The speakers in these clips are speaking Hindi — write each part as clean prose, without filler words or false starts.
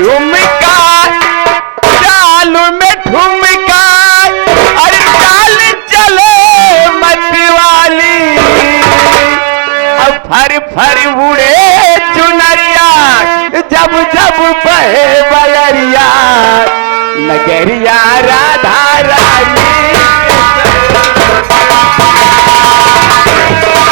झुमका चाल में ठुमका अरे चाल चले मतवाली अब फर फर उड़े चुनरिया जब जब बहे बयरिया नगरिया राधा रानी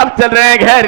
अब चल रहे हैं घर।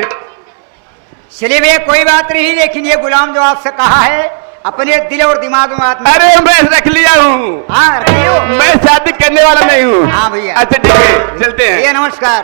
चलिए भैया कोई बात नहीं, लेकिन ये गुलाम जो आपसे कहा है अपने दिल और दिमाग में बात नहीं। अरे मैं रख लिया हूँ। हाँ रख लियो। मैं शादी करने वाला नहीं हूँ। हाँ भैया। अच्छा ठीक है चलते हैं। भैया नमस्कार।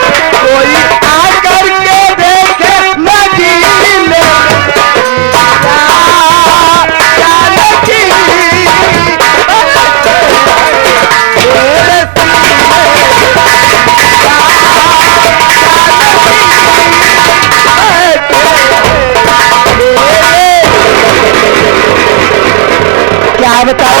बताओ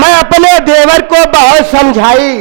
मैं अपने देवर को बहुत समझाई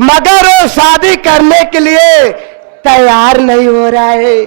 मगर वो शादी करने के लिए तैयार नहीं हो रहा है।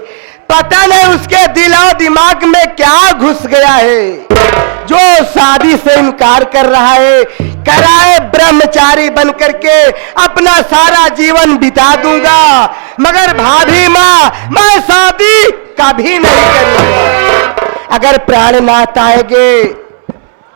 पता नहीं उसके दिल और दिमाग में क्या घुस गया है जो शादी से इनकार कर रहा है। कराए ब्रह्मचारी बनकर के अपना सारा जीवन बिता दूंगा मगर भाभी माँ मैं शादी कभी नहीं करूंगा। अगर प्राणनाथ आएंगे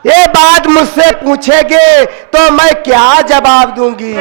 ये बात मुझसे पूछेंगे तो मैं क्या जवाब दूंगी।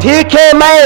ठीक है मैं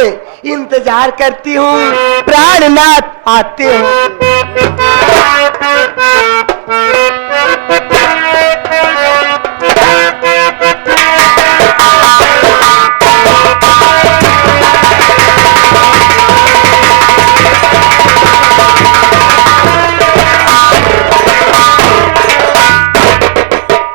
इंतजार करती हूँ प्राणनाथ आते हैं।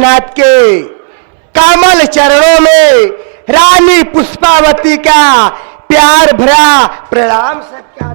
प्राणनाथ के कमल चरणों में रानी पुष्पावती का प्यार भरा प्रणाम सत्कार।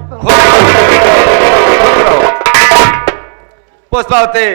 पुष्पावती,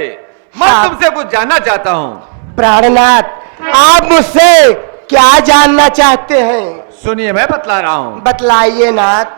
मैं हाँ। तुमसे कुछ जानना चाहता हूँ। प्राणनाथ, आप मुझसे क्या जानना चाहते हैं? सुनिए, मैं बतला रहा हूँ। बतलाइए नाथ।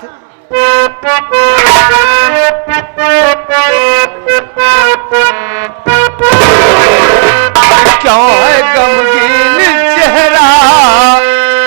क्यों है गमगीन चेहरा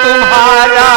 तुम्हारा?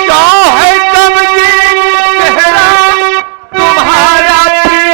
क्यों है गमगीन चेहरा तुम्हारा प्रिय?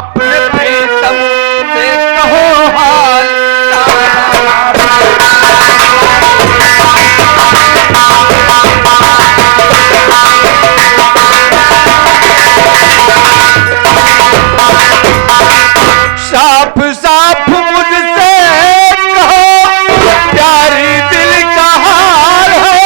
अपने प्रीतम से कहो हाल। साफ साफ मुझसे कहो प्यारी दिल का हाल है।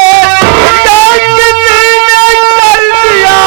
या किसी ने कर दिया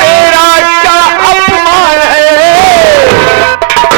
तेरा क्या अपमान है?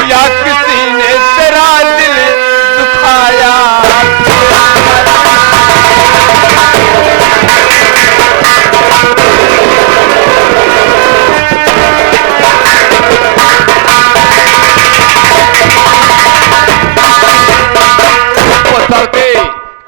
या किसी ने तेरा दिल दुखाया?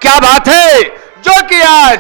क्या बात है जो कि आज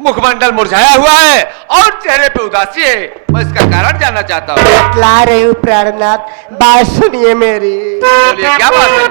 मुखमंडल मुरझाया हुआ है और चेहरे पे उदासी है? मैं इसका कारण जानना चाहता हूँ। बतला रहे हूँ प्राणनाथ, बात सुनिए मेरी। बोलिए, क्या बात है?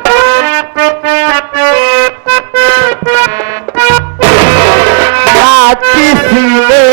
ना किसी ने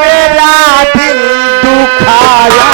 मेरा दिल दुखाया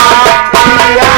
पिया।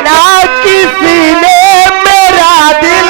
ना किसी ने मेरा दिल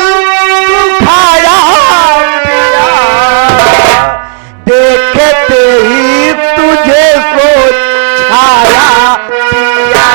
दुखाया पिया। देखते ही तुझे सोच छाया पिया।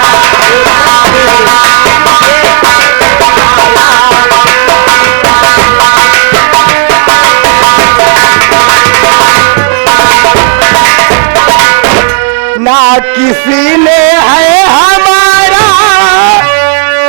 ना किसी ने है हमारा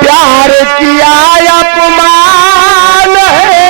प्यार किया अपमान है।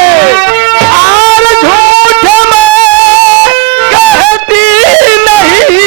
और झूठ में कहती नहीं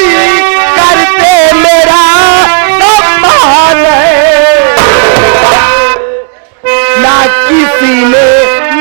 करते मेरा सम्मान है। ना किसी ने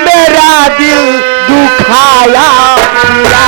मेरा दिल दुखाया पिया।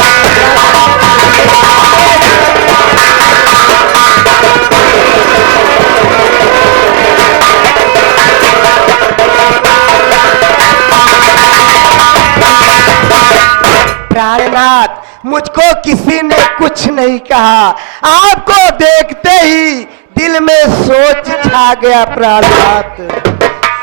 प्राणनाथ, मुझको किसी ने कुछ नहीं कहा। आपको देखते ही दिल में सोच छा गया प्राणनाथ।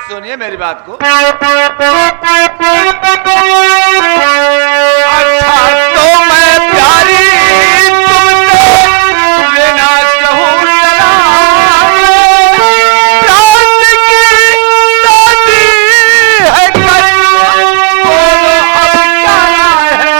सुनिए मेरी बात को। अच्छा तो मैं प्यारी तुमसे लेना चाहूं सलाम। प्राण की शादी है कल, बोलो अब क्या है?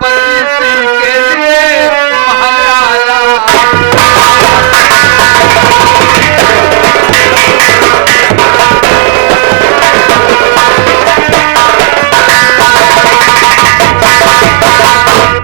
पति सिंह के लिए महल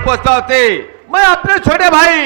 पुष्पावती, मैं अपने छोटे भाई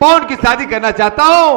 पवन की शादी करना चाहता हूँ।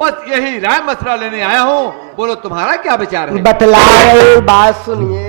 बस यही राय मशवरा लेने आया हूँ। बोलो तुम्हारा क्या विचार है? बतला रहे हो, बात सुनिए।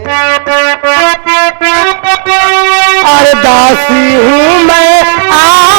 और दासी हूँ मैं आपकी,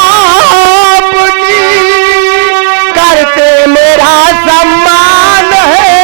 करते मेरा सम्मान है।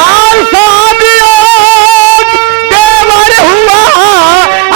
और सब लोग देवर हुआ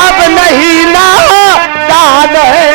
अब नहीं नादान है।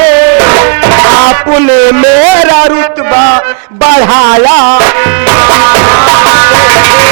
आपने मेरा रुतबा बढ़ाया,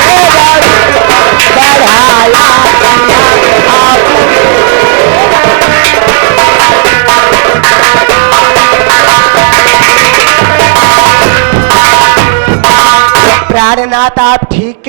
मेरा रुतबा बढ़ाया।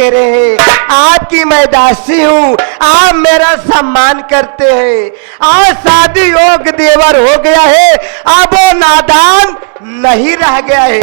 कह रहे हैं आपकी मैं दासी हूँ, आप मेरा सम्मान करते हैं। आज शादी योग देवर हो गया है, अब वो नादान नहीं रह गया है।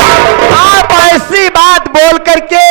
आप ऐसी बात बोल करके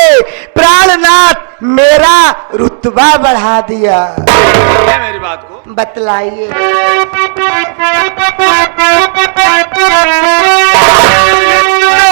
प्राणनाथ मेरा रुतबा बढ़ा दिया। है मेरी बात को बतलाइए।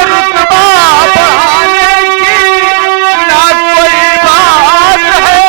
रुतबा बढ़ाने की ना कोई बात है,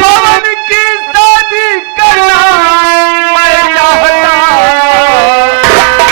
पवन की शादी करना मैं चाहता।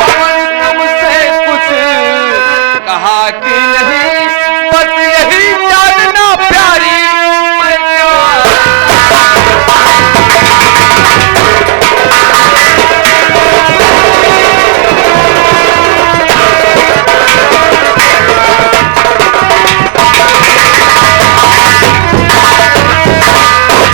पवन तुमसे कुछ कहा कि नहीं, बस यही जानना प्यारी मैं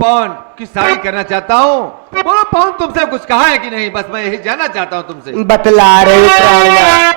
पवन की शादी करना चाहता हूँ। बोलो पवन तुमसे कुछ कहा है कि नहीं, बस मैं यही जानना चाहता हूँ तुमसे। बतला रहे प्राणनाथ।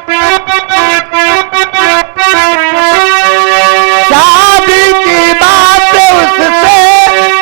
शादी की बात उससे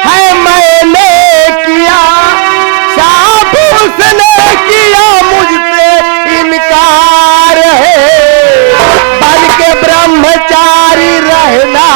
है मैंने किया, साफ उसने किया मुझसे इनकार है। बन के ब्रह्मचारी रहना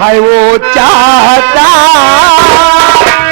है वो चाहता,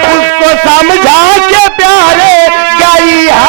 उसको समझा के प्यारे गैया।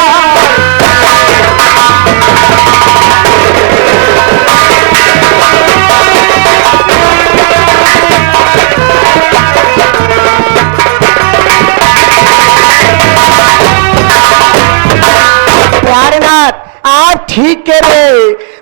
प्राणनाथ आप ठीक कह रहे,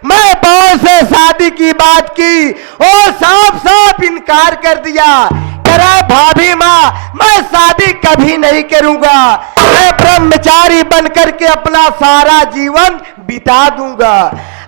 मैं बहुत से शादी की बात की, वो साफ साफ इनकार कर दिया। करा भाभी माँ मैं शादी कभी नहीं करूंगा, मैं ब्रह्मचारी बन करके अपना सारा जीवन बिता दूंगा।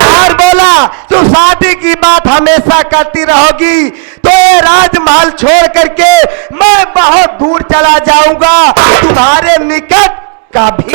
और बोला तू शादी की बात हमेशा करती रहोगी तो ये राजमहल छोड़ करके मैं बहुत दूर चला जाऊंगा, तुम्हारे निकट कभी।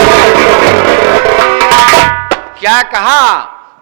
क्या कहा?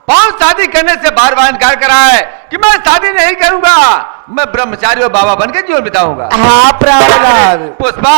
पवन शादी करने से बार बार इनकार कर रहा है कि मैं शादी नहीं करूंगा, मैं ब्रह्मचारी और बाबा बन के जीवन बिताऊंगा। हाँ प्राणनाथ। पुष्पा,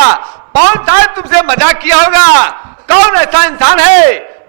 पवन शायद तुमसे मजाक किया होगा। कौन ऐसा इंसान है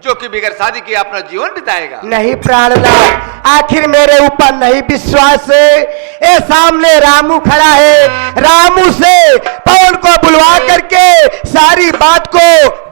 जो कि बिगर शादी के अपना जीवन बिताएगा? नहीं प्राणनाथ, आखिर मेरे ऊपर नहीं विश्वास है। ये सामने रामू खड़ा है, रामू से पवन को बुलवा करके सारी बात को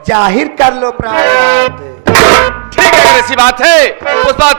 जाहिर कर लो प्राणनाथ। ठीक है, अगर ऐसी बात है पुष्पा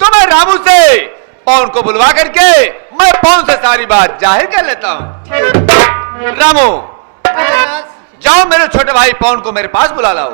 तो मैं रामू से पवन को बुलवा करके मैं पवन से सारी बात जाहिर कर लेता हूँ। रामू जाओ, मेरे छोटे भाई पवन को मेरे पास बुला लाओ।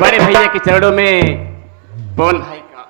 बड़े भैया के चरणों में पवन भाई का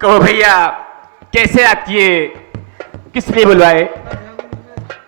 कहो भैया कैसे याद किए, किस लिए बुलवाए?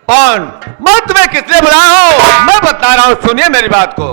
पवन, मैं तुम्हें किस लिए बुलाया हूँ मैं बता रहा हूँ, सुनिए मेरी बात को।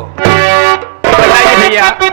बताइए भैया। अपनी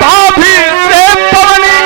भाभी से पवनी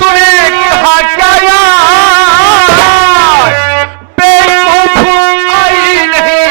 तूने कहा क्या यार, बेवकूफ आई नहीं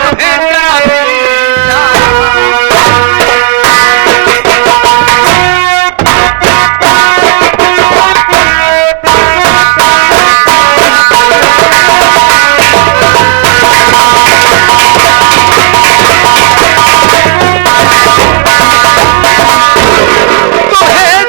तुम्हें कभी तुम्हें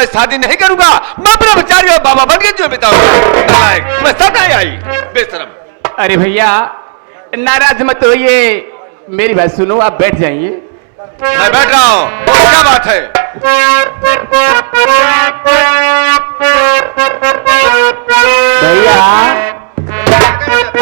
मैं शादी नहीं करूंगा। मैं ब्रह्मचारी और बाबा बन के जो बिताऊंगा। नालायक, मैं सब नहीं आई बेशरम। अरे भैया नाराज मत होइए, मेरी बात सुनो, आप बैठ जाइए। मैं बैठ रहा हूँ, क्या बात है? भैया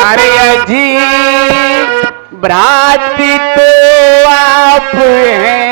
अरे अजी भ्राती तो आप हैं,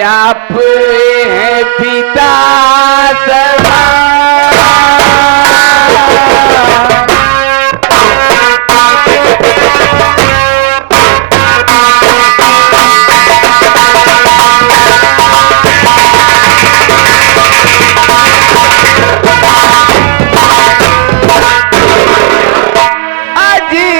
आप हैं पिता समान।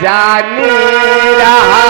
जाने रहा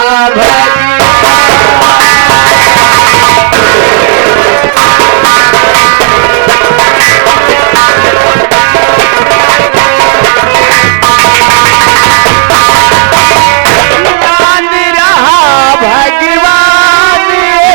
भगवान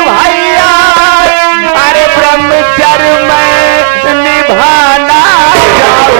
भैया, अरे ब्रह्मचर्य में निभाना चाहो,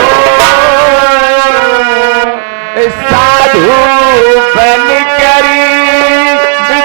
साधु बन करी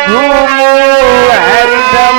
घूमो हरदम,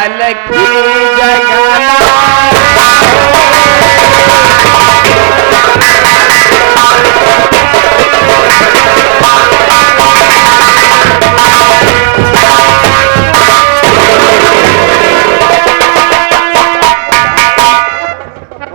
अलग जगाना।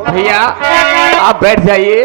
भैया आप बैठ जाइए।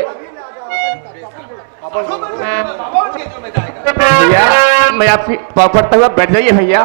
भैया मैं आपकी पाँव पड़ता हुआ बैठ जाइए भैया।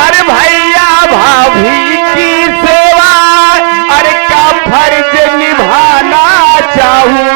अरे भैया भाभी की सेवा अरे का फर्ज निभाना चाहूं,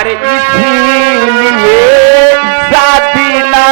अरे इसीलिए शादी ना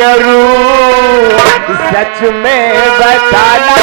करूं, सच में बताना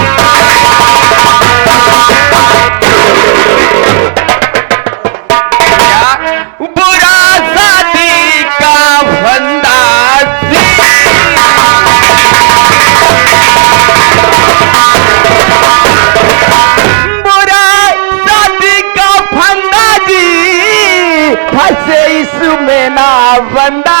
फंसे इसमें ना बंदा।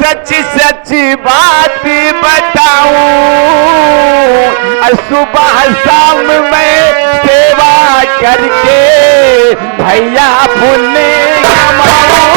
सच सच बात बताऊं, सुबह शाम में सेवा करके भैया पुण्य कमाऊं।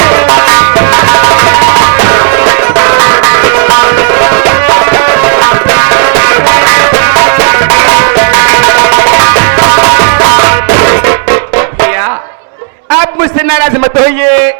आप मुझसे नाराज मत होइए,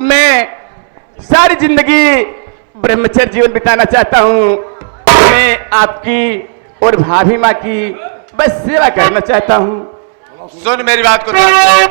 मैं सारी जिंदगी ब्रह्मचर्य जीवन बिताना चाहता हूँ। मैं आपकी और भाभी माँ की बस सेवा करना चाहता हूँ। सुन मेरी बात को, ब्याह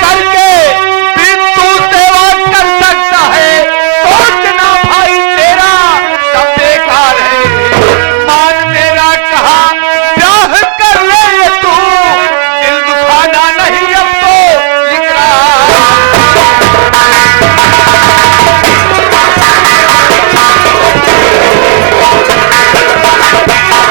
करके